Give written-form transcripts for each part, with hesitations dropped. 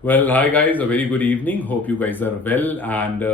Well, hi guys, a very good evening. Hope you guys are well and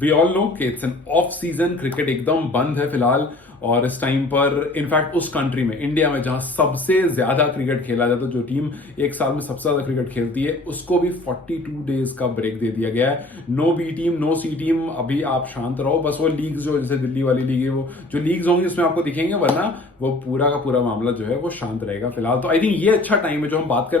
we all know कि it's an off season. Cricket एकदम बंद है फिलहाल और इस टाइम पर इनफैक्ट उस कंट्री में इंडिया में जहां सबसे ज्यादा क्रिकेट खेला जाता है, जो टीम एक साल में सबसे ज्यादा क्रिकेट खेलती है उसको भी 42 डेज का ब्रेक दे दिया गया है। नो बी टीम, नो सी टीम, अभी आप शांत रहो। बस वो लीग्स जो जैसे दिल्ली वाली लीग है, वो जो लीग्स होंगी उसमें आपको दिखेंगे, वरना वो पूरा का पूरा मामला जो है वो शांत रहेगा फिलहाल। तो आई थिंक ये अच्छा टाइम है जो हम बात कर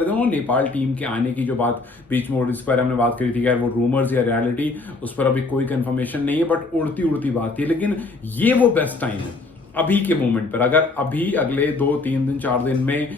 रहे थे ना, नेपाल टीम के आने की जो बात बीच में इस पर हमने बात करी थी, यार वो रूमर्स या रियलिटी उस पर अभी कोई कंफर्मेशन नहीं है, बट उड़ती उड़ती बात थी। लेकिन ये वो बेस्ट टाइम है अभी के मोमेंट पर। अगर अभी अगले 2-3 दिन 4 दिन में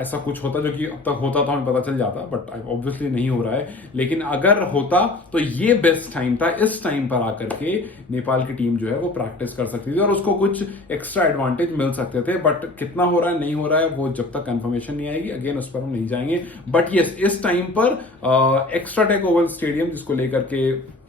ऐसा कुछ होता, जो कि अब तक होता तो हमें पता चल जाता, बट ऑब्वियसली नहीं हो रहा है, लेकिन अगर होता तो ये बेस्ट टाइम था। इस टाइम पर आकर के नेपाल की टीम जो है वो प्रैक्टिस कर सकती थी और उसको कुछ एक्स्ट्रा एडवांटेज मिल सकते थे। बट कितना हो रहा है नहीं हो रहा है वो जब तक कंफर्मेशन नहीं आएगी, अगेन उस पर हम नहीं जाएंगे। बट यस, इस टाइम पर एक्स्ट्रा टेक ओवल स्टेडियम जिसको लेकर के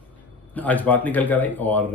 आज बात निकल कर आई और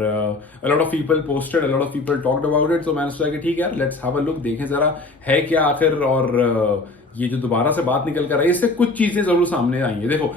a lot of people posted, a lot of people talked about it. तो मैंने सोचा कि ठीक है यार, लेट्स हैव अ लुक, देखें जरा है क्या आखिर। और ये जो दोबारा से बात निकल कर आई, इससे कुछ चीजें जरूर सामने आई है। देखो,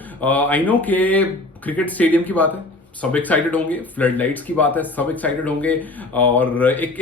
आई नो के क्रिकेट स्टेडियम की बात है, सब एक्साइटेड होंगे। फ्लड लाइट्स की बात है, सब एक्साइटेड होंगे। और एक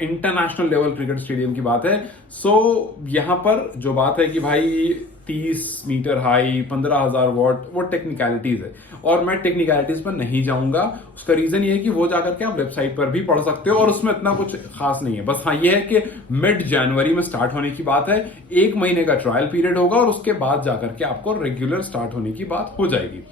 इंटरनेशनल लेवल क्रिकेट स्टेडियम की बात है। सो यहां पर जो बात है कि भाई 30 मीटर हाई, 15,000 वॉट, वो टेक्निकलिटीज है और मैं टेक्निकलिटीज पर नहीं जाऊंगा। उसका रीजन ये है कि वो जाकर के आप वेबसाइट पर भी पढ़ सकते हो और उसमें इतना कुछ खास नहीं है। बस हाँ, ये है कि मिड जनवरी में स्टार्ट होने की बात है, 1 महीने का ट्रायल पीरियड होगा और उसके बाद जाकर के आपको रेगुलर स्टार्ट होने की बात हो जाएगी।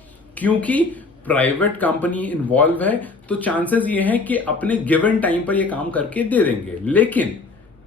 क्योंकि प्राइवेट कंपनी इन्वॉल्व है तो चांसेस ये हैं कि अपने गिवन टाइम पर ये काम करके दे देंगे। लेकिन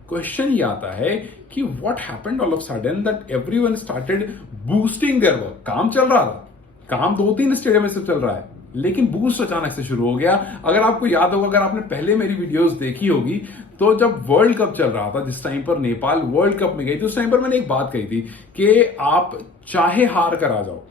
क्वेश्चन ये आता है कि what happened all of sudden that everyone started boosting their work. काम चल रहा था, काम 2-3 स्टेडियम में से चल रहा है, लेकिन बूस्ट अचानक से शुरू हो गया। अगर आपको याद होगा, अगर आपने पहले मेरी वीडियोस देखी होगी, तो जब वर्ल्ड कप चल रहा था, जिस टाइम पर नेपाल वर्ल्ड कप में गई थी, उस टाइम पर मैंने एक बात कही थी कि आप चाहे हार कर आ जाओ,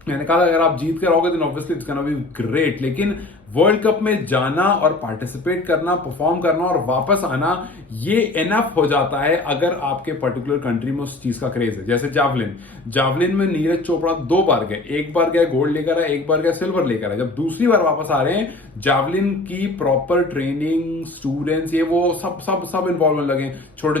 मैंने कहा अगर आप जीत कर आओगे तो obviously it's gonna be great, लेकिन वर्ल्ड कप में जाना और पार्टिसिपेट करना, परफॉर्म करना और वापस आना, ये इनफ हो जाता है अगर आपके पर्टिकुलर कंट्री में उस चीज का क्रेज है। जैसे जावलिन में नीरज चोपड़ा 2 बार गए, एक बार गए गोल्ड लेकर आए, एक बार गए सिल्वर लेकर आए। जब दूसरी बार वापस आ रहे हैं, जावलिन की प्रॉपर ट्रेनिंग, स्टूडेंट्स, ये वो सब इन्वॉल्व होने लगे। छोटे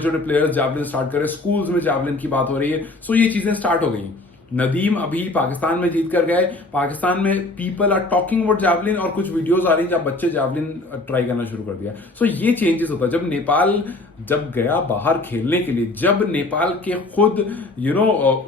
छोटे प्लेयर्स जावलिन स्टार्ट करे, स्कूल्स में जावलिन की बात हो रही है। सो ये चीजें स्टार्ट हो गई। नदीम अभी पाकिस्तान में जीत कर गए, पाकिस्तान में people are talking about javelin और कुछ वीडियोस आ रही हैं जब बच्चे जैवलिन ट्राई करना शुरू कर दिया। सो ये चेंजेस होता है जब नेपाल जब गया बाहर खेलने के लिए, जब नेपाल के खुद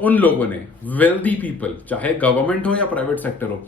उन लोगों ने, वेल्दी पीपल, चाहे गवर्नमेंट हो या प्राइवेट सेक्टर हो,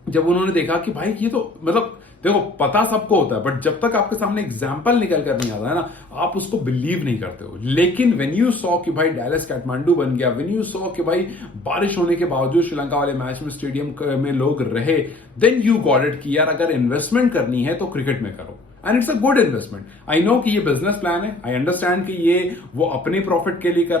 जब उन्होंने देखा कि भाई ये तो मतलब देखो पता सबको होता है, बट जब तक आपके सामने एग्जाम्पल निकल कर नहीं आता है ना, आप उसको बिलीव नहीं करते हो। लेकिन व्हेन यू सॉ कि भाई डैलस काठमांडू बन गया, व्हेन यू सॉ कि भाई बारिश होने के बावजूद श्रीलंका वाले मैच में स्टेडियम में लोग रहे, देन यू गॉट इट कि यार अगर इन्वेस्टमेंट करनी है तो क्रिकेट में करो। And it's a good investment. I know कि ये बिजनेस प्लान है, आई अंडरस्टैंड कि ये वो अपने प्रॉफिट के लिए कर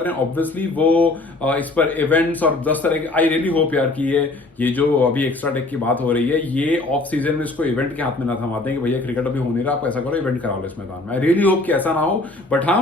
रहे हैं। ऑब्वियसली वो इस पर इवेंट्स और 10 तरह के, आई रियली होप यार कि ये जो अभी एक्स्ट्रा टेक की बात हो रही है, ये ऑफ सीजन में इसको इवेंट के हाथ में ना थमाते हैं कि भैया क्रिकेट अभी हो नहीं रहा, आप ऐसा करो इवेंट करा लो इस मैदान में। आई रियली होप कि ऐसा ना हो। बट हाँ,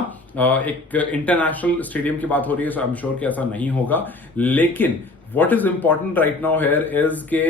एक इंटरनेशनल स्टेडियम की बात हो रही है, सो आई एम श्योर कि ऐसा नहीं होगा। लेकिन What is important right now here is के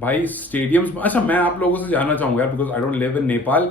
भाई स्टेडियम्स। अच्छा, मैं आप लोगों से जानना चाहूंगा because I don't live in Nepal.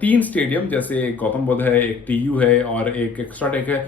3 stadium जैसे गौतम बुद्ध है, एक टीयू है और एक एक्स्ट्रा टेक है,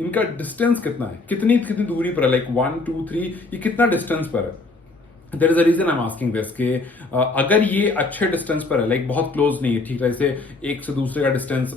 इनका डिस्टेंस कितना है, कितनी दूरी पर है? लाइक 1, 2, 3, ये कितना डिस्टेंस पर है? There is a reason I am asking this कि अगर ये अच्छे डिस्टेंस पर है, लाइक बहुत क्लोज नहीं है, ठीक है, जैसे एक से दूसरे का डिस्टेंस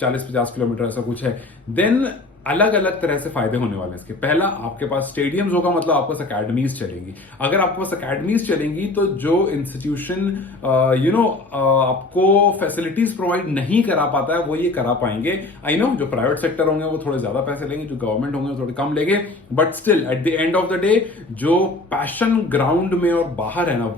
40-50 किलोमीटर ऐसा कुछ है, देन अलग अलग तरह से फायदे होने वाले हैं इसके। पहला, आपके पास स्टेडियम्स होगा, मतलब आपके पास अकेडमीज चलेंगी। अगर आपके पास अकेडमीज चलेंगी तो जो इंस्टीट्यूशन आपको फैसिलिटीज प्रोवाइड नहीं करा पाता है वो ये करा पाएंगे। आई नो जो प्राइवेट सेक्टर होंगे वो थोड़े ज्यादा पैसे लेंगे, जो गवर्नमेंट होंगे वो थोड़े कम लेंगे, but still at the end of the day जो पैशन ग्राउंड में और बाहर है ना,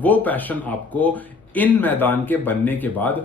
वो पैशन आपको इन मैदान के बनने के बाद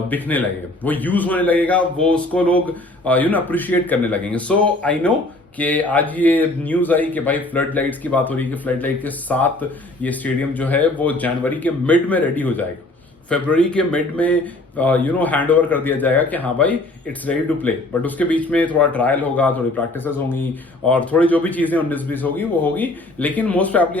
दिखने लगेगा, वो यूज होने लगेगा, वो उसको लोग अप्रिशिएट करने लगेंगे। सो आई नो कि आज ये न्यूज आई कि भाई फ्लड लाइट्स की बात हो रही है कि फ्लड लाइट के साथ ये स्टेडियम जो है वो जनवरी के मिड में रेडी हो जाएगा। फरवरी के मिड में हैंड ओवर कर दिया जाएगा कि हाँ भाई it's ready to play, but उसके बीच में थोड़ा ट्रायल होगा, थोड़ी प्रैक्टिसेस होंगी और थोड़ी जो भी चीजें 19-20 होगी वो होगी, लेकिन मोस्ट प्रॉब्ली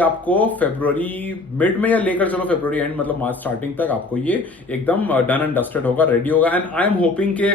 आपको फरवरी मिड में या लेकर चलो फरवरी एंड मतलब मार्च स्टार्टिंग तक आपको ये एकदम डन एंड डस्टेड होगा, रेडी होगा। एंड आई एम होपिंग के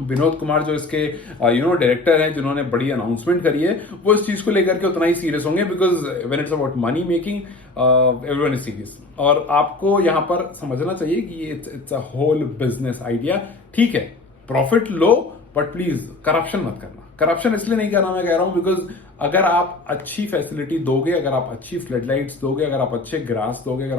विनोद कुमार जो इसके डायरेक्टर हैं जिन्होंने बड़ी अनाउंसमेंट करी है वो इस चीज को लेकर के उतना ही सीरियस होंगे, because when it's about money making everyone is serious. और आपको यहां पर समझना चाहिए कि it's a whole business idea. ठीक है, प्रॉफिट लो, बट प्लीज करप्शन मत करना। करप्शन इसलिए नहीं करना मैं कह रहा हूं बिकॉज अगर आप अच्छी फैसिलिटी दोगे, अगर आप अच्छी फ्लड लाइट्स दोगे, अगर आप अच्छे ग्रास दोगे, अगर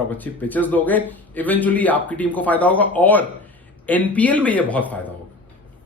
आप अच्छी पिचेस दोगे, इवेंचुअली आपकी टीम को फायदा होगा और एनपीएल में यह बहुत फायदा होगा।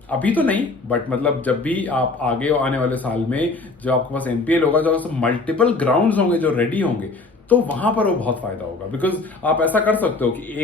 अभी तो नहीं, बट मतलब जब भी आप आगे आने वाले साल में जब आपके पास एनपीएल होगा, जब मल्टीपल ग्राउंड्स होंगे जो रेडी होंगे, तो वहां पर वो बहुत फायदा होगा। बिकॉज आप ऐसा कर सकते हो कि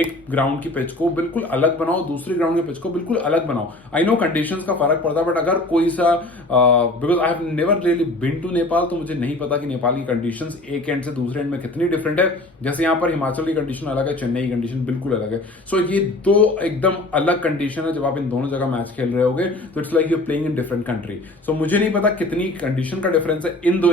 एक ग्राउंड की पिच को बिल्कुल अलग बनाओ, दूसरे ग्राउंड की पिच को बिल्कुल अलग बनाओ। आई नो कंडीशंस का फर्क पड़ता है, बट अगर कोई सा because I have never really been to Nepal, तो मुझे नहीं पता कि नेपाल की कंडीशंस एक एंड से दूसरे एंड में कितनी डिफरेंट है। जैसे यहाँ पर हिमाचल की कंडीशन अलग है, चेन्नई की कंडीशन बिल्कुल अलग है। सो ये दो एकदम अलग कंडीशन है। जब आप इन दोनों जगह मैच खेल रहे होगे तो it's like you playing in different country. So मुझे नहीं पता कितनी कंडीशन का डिफरेंस है इन दो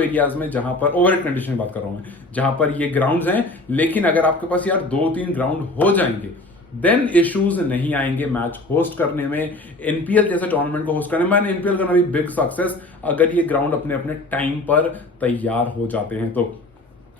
एरियाज में, जहां पर ओवरहेड कंडीशन की बात कर रहा हूं मैं, जहां पर ये ग्राउंड्स हैं। लेकिन अगर आपके पास यार 2-3 ग्राउंड हो जाएंगे, देन इश्यूज नहीं आएंगे मैच होस्ट करने में, एनपीएल जैसे टूर्नामेंट को होस्ट करने में। एनपीएल का भी बिग सक्सेस अगर ये ग्राउंड अपने अपने टाइम पर तैयार हो जाते हैं तो।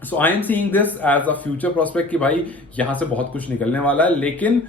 So I am seeing this as a future prospect कि भाई यहां से बहुत कुछ निकलने वाला है। लेकिन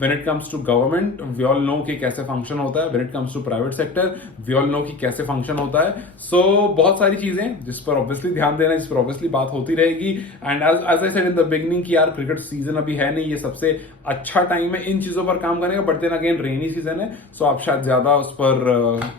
when it comes to government, we all know कि कैसे फंक्शन होता है। When it comes to private sector, we all know कि कैसे फंक्शन होता है। सो बहुत सारी चीजें जिस पर ऑब्वियसली ध्यान देना है, जिस पर ऑब्वियसली बात होती रहेगी। And as I said in the beginning कि यार क्रिकेट सीजन अभी है नहीं, ये सबसे अच्छा टाइम है इन चीजों पर काम करने का, but then again rainy season है, सो आप शायद ज्यादा उस पर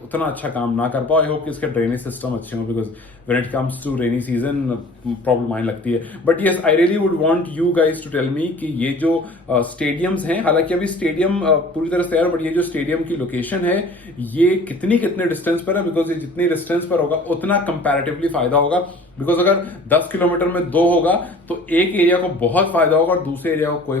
उतना अच्छा काम ना कर पाओ। आई होप कि इसके ड्रेनेज सिस्टम अच्छे हो, because when it comes to rainy season problem आने लगती है। But yes, I really would want you guys to tell me कि ये जो स्टेडियम्स हैं, हालांकि अभी स्टेडियम पूरी तरह से तैयार, बट ये जो स्टेडियम की लोकेशन है ये कितने डिस्टेंस पर है, बिकॉज ये जितनी डिस्टेंस पर होगा उतना कंपैरेटिवली फायदा होगा। बिकॉज अगर 10 किलोमीटर में 2 होगा तो एक एरिया को बहुत फायदा होगा और दूसरे एरिया को कोई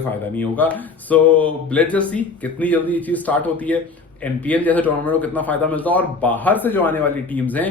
फायदा नहीं होगा। सो लेट्स जस्ट सी कितनी जल्दी ये चीज स्टार्ट होती है, एनपीएल जैसे टूर्नामेंट को कितना फायदा मिलता है, और बाहर से जो आने वाली टीम्स हैं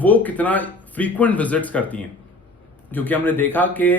वो कितना फ्रीक्वेंट विजिट्स करती हैं। क्योंकि हमने देखा कि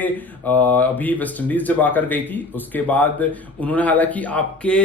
अभी वेस्ट इंडीज जब आकर गई थी उसके बाद उन्होंने हालांकि आपके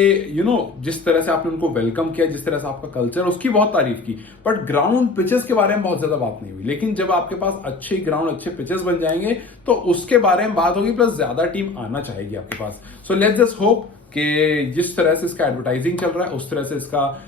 जिस तरह से आपने उनको वेलकम किया, जिस तरह से आपका कल्चर, उसकी बहुत तारीफ की, बट ग्राउंड पिचेस के बारे में बहुत ज्यादा बात नहीं हुई। लेकिन जब आपके पास अच्छे ग्राउंड, अच्छे पिचेस बन जाएंगे तो उसके बारे में बात होगी, प्लस ज्यादा टीम आना चाहेगी आपके पास। सो लेट्स जस्ट होप कि जिस तरह से इसका एडवर्टाइजिंग चल रहा है उस तरह से इसका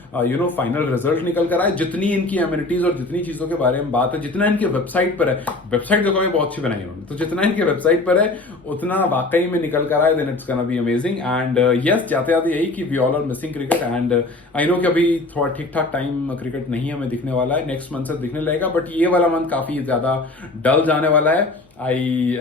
फाइनल रिजल्ट निकल कर आए। जितनी इनकी एमिनिटीज और जितनी चीजों के बारे में बात है, जितना इनके वेबसाइट पर है, वेबसाइट देखो बहुत अच्छी बनाई उन्होंने, तो जितना इनके वेबसाइट पर है उतना वाकई में निकल कर आए, then it's gonna be amazing. And yes, जाते जाते यही कि we all are missing cricket. And I know कि अभी थोड़ा ठीक ठाक टाइम क्रिकेट नहीं हमें दिखने वाला है, नेक्स्ट मंथ से दिखने लगेगा, बट ये वाला मंथ काफी ज्यादा डल जाने वाला है। I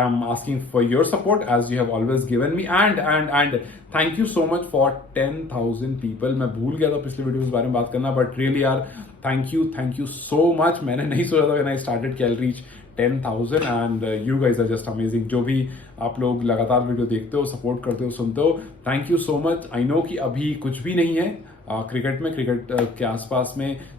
am asking for your support as you have always given me, and thank you so much for 10,000 people. मैं भूल गया था पिछले वीडियो के बारे में बात करना, but really यार thank you so much. मैंने नहीं सोचा था when I started कि I'll reach 10,000 and you guys are just amazing. जो भी आप लोग लगातार वीडियो देखते हो, सपोर्ट करते हो, सुनते हो, thank you so much. I know कि अभी कुछ भी नहीं है क्रिकेट में, क्रिकेट के आसपास में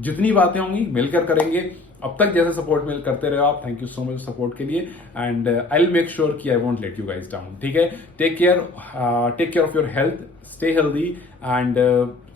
जितनी बातें होंगी मिलकर करेंगे। अब तक जैसे सपोर्ट मिल करते रहे आप, thank you so much support के लिए। And I will make sure कि I won't let you guys down. ठीक है, take care of your health, stay healthy and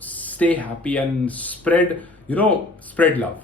stay happy and spread love,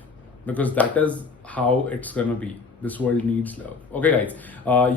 because that is how it's gonna be. This world needs love. Okay guys,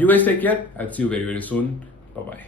you guys take care. I'll see you very soon. Bye bye.